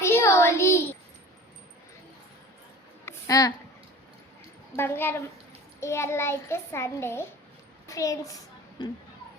Happy Holi. బంగారం ఇవాళ అయితే సండే ఫ్రెండ్స్,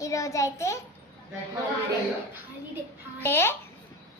ఈరోజు అయితే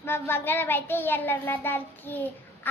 మా బంగారం అయితే ఇవాళ దానికి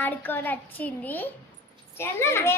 ఆడుకొని వచ్చింది.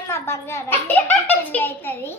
మా బంగారం అవుతుంది.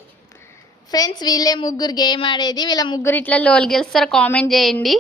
ఫ్రెండ్స్, వీళ్ళే ముగ్గురు గేమ్ ఆడేది. వీళ్ళ ముగ్గురు ఇట్లా లోల్ గెలుస్తారు. కామెంట్ చేయండి.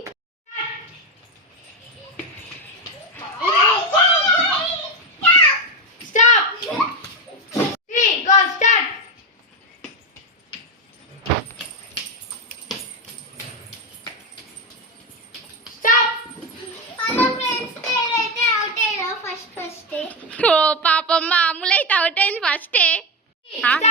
ఓ పాపం, మా అమ్ములైతే అవుట్ అయింది ఫస్టే.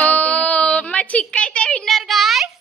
ఓ మా చిక్ అయితే విన్నర్ గాయ్స్,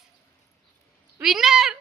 విన్నర్.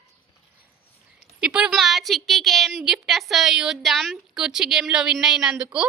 ఇప్పుడు మా చిక్కి ఏం గిఫ్ట్ వస్తుందో చూద్దాం. కుర్చీ గేమ్ లో విన్ అయినందుకు.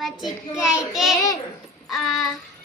మా చిక్కి అయితే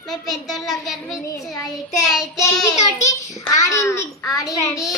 మా పెద్దోళ్ళందరి అయితే ఆడింది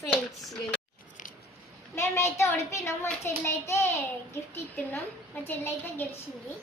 ఫ్రెండ్స్. మేమైతే ఓడిపోయినాం. మా చెల్లి అయితే గిఫ్ట్ ఇస్తున్నాం. మా చెల్లి అయితే గెలిచింది.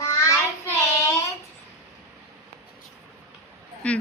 Bye friends.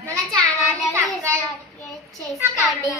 మన ఛానల్ ని సబ్స్క్రైబ్ చేసుకోండి.